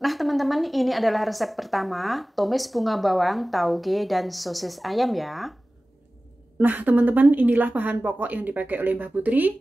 Nah teman-teman, ini adalah resep pertama, tumis bunga bawang, tauge, dan sosis ayam ya. Nah teman-teman, inilah bahan pokok yang dipakai oleh Mbak Putri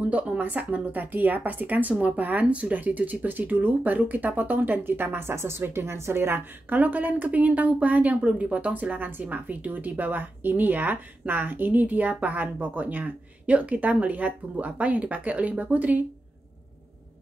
untuk memasak menu tadi ya. Pastikan semua bahan sudah dicuci bersih dulu, baru kita potong dan kita masak sesuai dengan selera. Kalau kalian kepingin tahu bahan yang belum dipotong, silahkan simak video di bawah ini ya. Nah ini dia bahan pokoknya. Yuk kita melihat bumbu apa yang dipakai oleh Mbak Putri.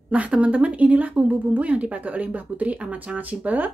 Nah teman-teman, inilah bumbu-bumbu yang dipakai oleh Mbak Putri, amat sangat simpel.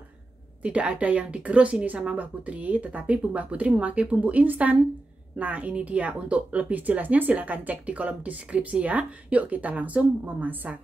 Tidak ada yang digerus ini sama Mbak Putri, tetapi Mbak Putri memakai bumbu instan. Nah ini dia, untuk lebih jelasnya silahkan cek di kolom deskripsi ya. Yuk kita langsung memasak.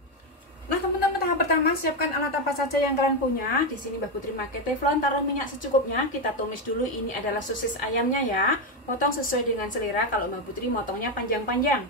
Nah teman-teman, tahap pertama siapkan alat apa saja yang kalian punya. Di sini Mbak Putri pakai teflon, taruh minyak secukupnya. Kita tumis dulu, ini adalah sosis ayamnya ya. Potong sesuai dengan selera, kalau Mbak Putri motongnya panjang-panjang.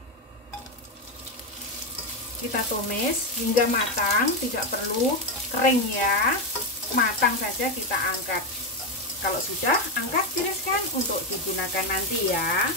Kita tumis hingga matang, tidak perlu kering ya, matang saja kita angkat. Kalau sudah, angkat tiriskan untuk digunakan nanti ya.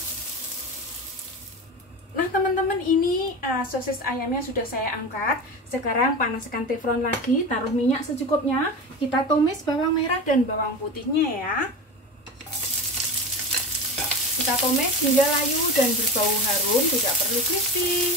Nah teman-teman, ini sosis ayamnya sudah saya angkat. Sekarang panaskan teflon lagi, taruh minyak secukupnya. Kita tumis bawang merah dan bawang putihnya ya. Kita tumis hingga layu dan berbau harum, tidak perlu crispy.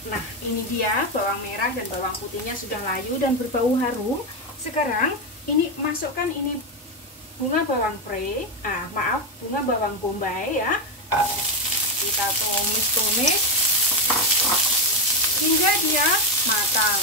Nah ini dia, bawang merah dan bawang putihnya sudah layu dan berbau harum. Sekarang ini masukkan ini bunga bawang pre, bunga bawang bombay ya. Kita tumis-tumis hingga dia matang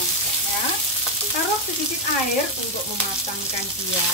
ya. Taruh sedikit air untuk mematangkan dia.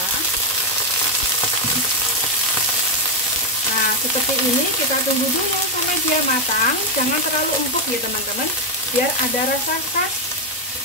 Nah seperti ini kita tunggu dulu sampai dia matang. Jangan terlalu empuk ya teman-teman, biar ada rasa khas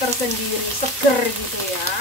tersendiri, seger gitu ya.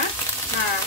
Nah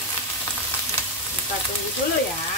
kita tunggu dulu ya.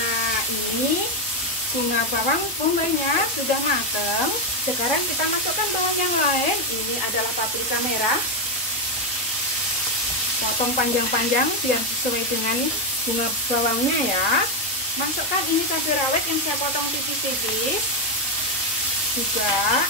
Nah ini bunga bawang bombaynya sudah matang. Sekarang kita masukkan bawang yang lain. Ini adalah paprika merah, potong panjang-panjang biar sesuai dengan bunga bawangnya ya. Masukkan ini cabai rawit yang saya potong tipis-tipis. Juga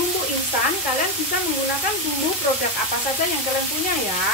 bumbu instan, kalian bisa menggunakan bumbu produk apa saja yang kalian punya ya.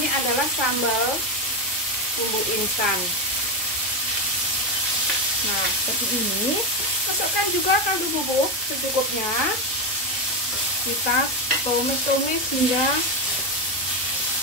Ini adalah sambal bumbu instan. Nah seperti ini. Masukkan juga kaldu bubuk secukupnya. Kita tumis-tumis hingga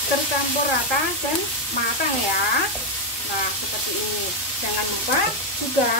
tercampur rata dan matang ya. Nah seperti ini. Jangan lupa juga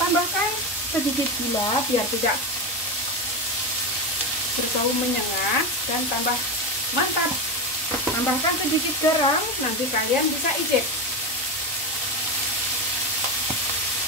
tambahkan sedikit gula biar tidak berbau menyengat dan tambah mantap. Tambahkan sedikit garam, nanti kalian bisa icip.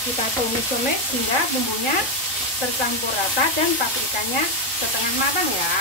Kita tumis-tumis hingga bumbunya tercampur rata dan paprikanya setengah matang ya.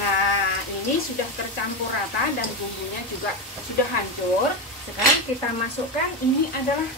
Nah ini sudah tercampur rata dan bumbunya juga sudah hancur. Sekarang kita masukkan, ini adalah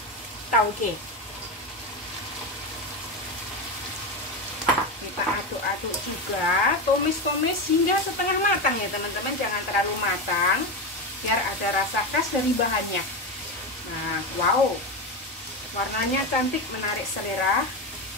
tauge. Kita aduk-aduk juga, tumis-tumis hingga setengah matang ya teman-teman, jangan terlalu matang, biar ada rasa khas dari bahannya. Nah wow, warnanya cantik, menarik selera,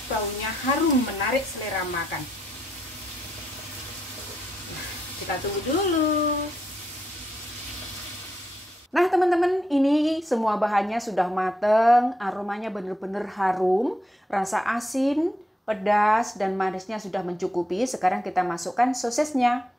baunya harum, menarik selera makan. Kita tunggu dulu. Nah teman-teman, ini semua bahannya sudah mateng, aromanya benar-benar harum, rasa asin, pedas, dan manisnya sudah mencukupi. Sekarang kita masukkan sosisnya.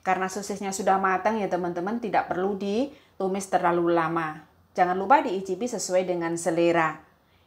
Karena sosisnya sudah matang ya teman-teman, tidak perlu ditumis terlalu lama. Jangan lupa diicipi sesuai dengan selera.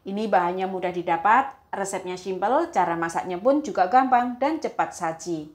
Ini bahannya mudah didapat, resepnya simpel, cara masaknya pun juga gampang dan cepat saji.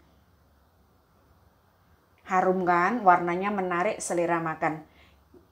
Harum kan, warnanya menarik selera makan.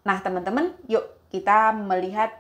Nah teman-teman, yuk kita melihat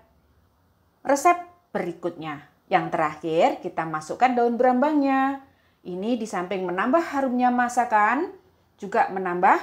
resep berikutnya. Yang terakhir kita masukkan daun berambangnya. Ini di samping menambah harumnya masakan, juga menambah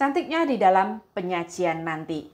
cantiknya di dalam penyajian nanti.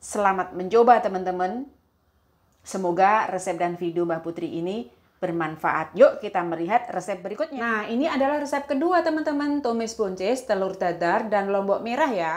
Selamat mencoba teman-teman. Semoga resep dan video Mbak Putri ini bermanfaat. Yuk kita melihat resep berikutnya. Nah ini adalah resep kedua teman-teman, tumis buncis, telur dadar, dan lombok merah ya.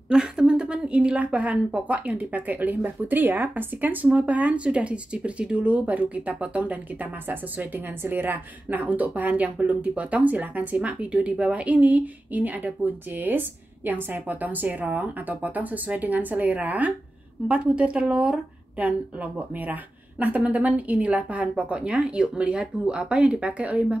Nah, teman-teman, inilah bahan pokok yang dipakai oleh Mbah Putri ya. Pastikan semua bahan sudah dicuci bersih dulu, baru kita potong dan kita masak sesuai dengan selera. Nah, untuk bahan yang belum dipotong, silahkan simak video di bawah ini. Ini ada buncis yang saya potong serong atau potong sesuai dengan selera, 4 butir telur, dan lombok merah. Nah, teman-teman, inilah bahan pokoknya. Yuk melihat bumbu apa yang dipakai oleh Mbah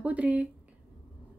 Putri.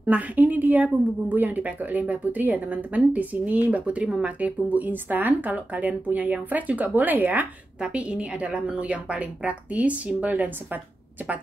Nah, ini dia bumbu-bumbu yang dipakai oleh Mbak Putri ya, teman-teman. Di sini Mbak Putri memakai bumbu instan. Kalau kalian punya yang fresh juga boleh ya. Tapi ini adalah menu yang paling praktis, simpel dan cepat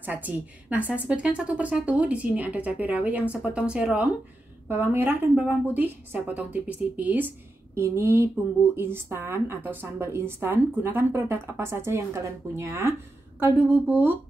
saji. Nah, saya sebutkan satu persatu. Di sini ada cabai rawit yang sepotong serong, bawang merah dan bawang putih saya potong tipis-tipis. Ini bumbu instan atau sambal instan. Gunakan produk apa saja yang kalian punya. Kaldu bubuk,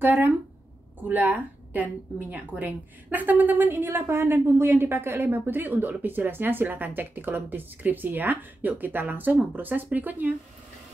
garam, gula, dan minyak goreng. Nah, teman-teman, inilah bahan dan bumbu yang dipakai oleh Mbak Putri. Untuk lebih jelasnya silahkan cek di kolom deskripsi ya. Yuk kita langsung memproses berikutnya.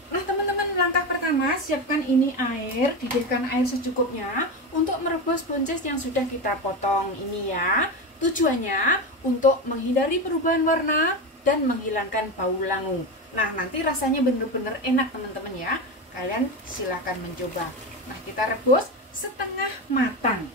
Nah, teman-teman, langkah pertama, siapkan ini air, didihkan air secukupnya untuk merebus buncis yang sudah kita potong ini ya. Tujuannya untuk menghindari perubahan warna dan menghilangkan bau langu. Nah, nanti rasanya bener-bener enak, teman-teman ya. Kalian silahkan mencoba. Nah, kita rebus setengah matang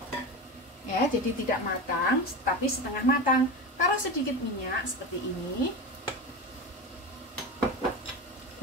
ya, jadi tidak matang tapi setengah matang. Taruh sedikit minyak seperti ini,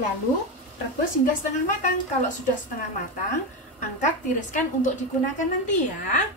lalu rebus hingga setengah matang. Kalau sudah setengah matang, angkat, tiriskan untuk digunakan nanti ya.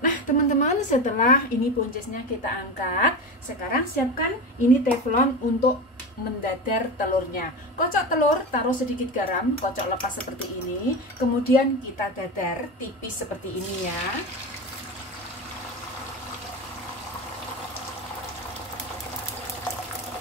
Nah, teman-teman, setelah ini buncisnya kita angkat, sekarang siapkan ini teflon untuk mendadar telurnya. Kocok telur, taruh sedikit garam, kocok lepas seperti ini. Kemudian kita dadar tipis seperti ini ya.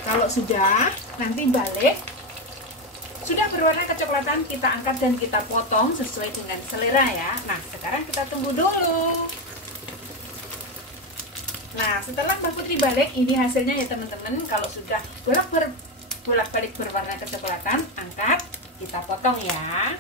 Kalau sudah, nanti balik. Sudah berwarna kecoklatan, kita angkat dan kita potong sesuai dengan selera ya. Nah, sekarang kita tunggu dulu. Nah, setelah Mbak Putri balik, ini hasilnya ya teman-teman. Kalau sudah bolak-balik berwarna kecoklatan, angkat, kita potong ya.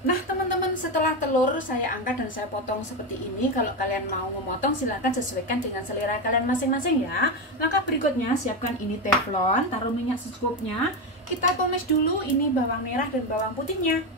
Nah, teman-teman, setelah telur saya angkat dan saya potong seperti ini. Kalau kalian mau memotong, silahkan sesuaikan dengan selera kalian masing-masing ya. Langkah berikutnya, siapkan ini teflon, taruh minyak secukupnya. Kita tumis dulu ini bawang merah dan bawang putihnya.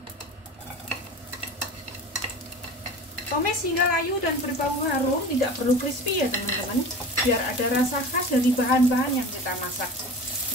Tumis hingga layu dan berbau harum, tidak perlu crispy ya teman-teman, biar ada rasa khas dari bahan-bahan yang kita masak.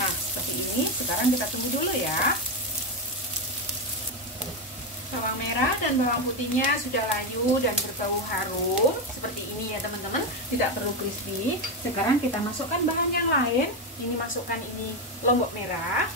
Nah, seperti ini. Sekarang kita tunggu dulu ya. Bawang merah dan bawang putihnya sudah layu dan berbau harum seperti ini ya teman-teman, tidak perlu crispy. Sekarang kita masukkan bahan yang lain. Ini masukkan ini lombok merah.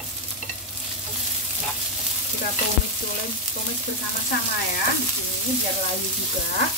Kita tumis bersama-sama ya di sini biar layu juga.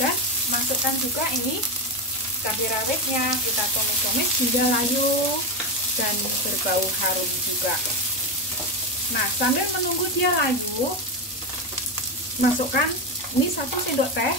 Dan masukkan juga ini cabai rawitnya, kita tumis-tumis hingga layu dan berbau harum juga. Nah, sambil menunggu dia layu, masukkan ini 1 sendok teh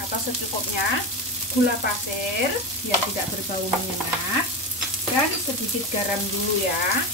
atau secukupnya gula pasir biar tidak berbau menyengat, dan sedikit garam dulu ya.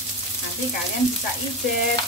Nanti kalian bisa idet.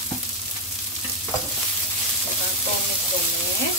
Kita tumis-tumis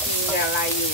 hingga layu.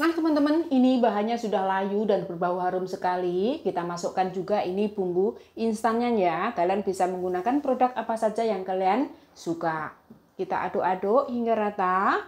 Nah, teman-teman, ini bahannya sudah layu dan berbau harum sekali. Kita masukkan juga ini bumbu instannya ya. Kalian bisa menggunakan produk apa saja yang kalian suka. Kita aduk-aduk hingga rata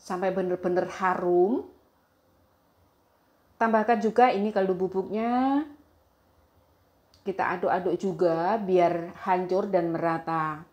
sampai benar-benar harum. Tambahkan juga ini kaldu bubuknya. Kita aduk-aduk juga biar hancur dan merata.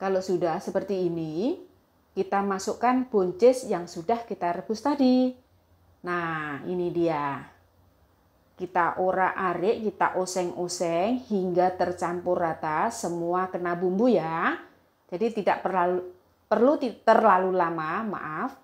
Kalau sudah seperti ini, kita masukkan buncis yang sudah kita rebus tadi. Nah, ini dia. Kita orak-arik, kita oseng-oseng hingga tercampur rata, semua kena bumbu ya. Jadi tidak perlu terlalu lama,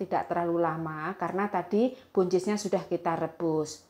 tidak terlalu lama karena tadi buncisnya sudah kita rebus.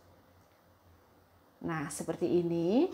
Nah, seperti ini.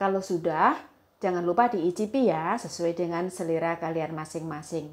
Kalau sudah, jangan lupa diicipi ya, sesuai dengan selera kalian masing-masing.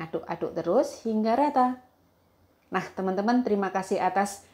Aduk-aduk terus hingga rata. Nah, teman-teman, terima kasih atas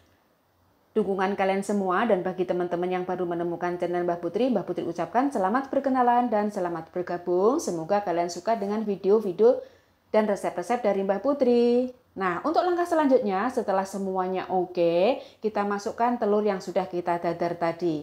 dukungan kalian semua, dan bagi teman-teman yang baru menemukan channel Mbah Putri ucapkan selamat berkenalan dan selamat bergabung. Semoga kalian suka dengan video-video dan resep-resep dari Mbah Putri. Nah, untuk langkah selanjutnya setelah semuanya oke, kita masukkan telur yang sudah kita dadar tadi.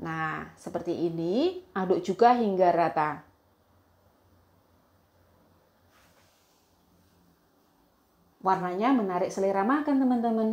Nah, seperti ini, aduk juga hingga rata. Warnanya menarik selera makan, teman-teman.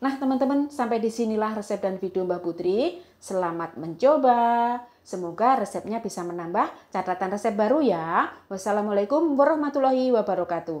Nah, teman-teman, sampai disinilah resep dan video Mbak Putri. Selamat mencoba. Semoga resepnya bisa menambah catatan resep baru ya. Wassalamualaikum warahmatullahi wabarakatuh.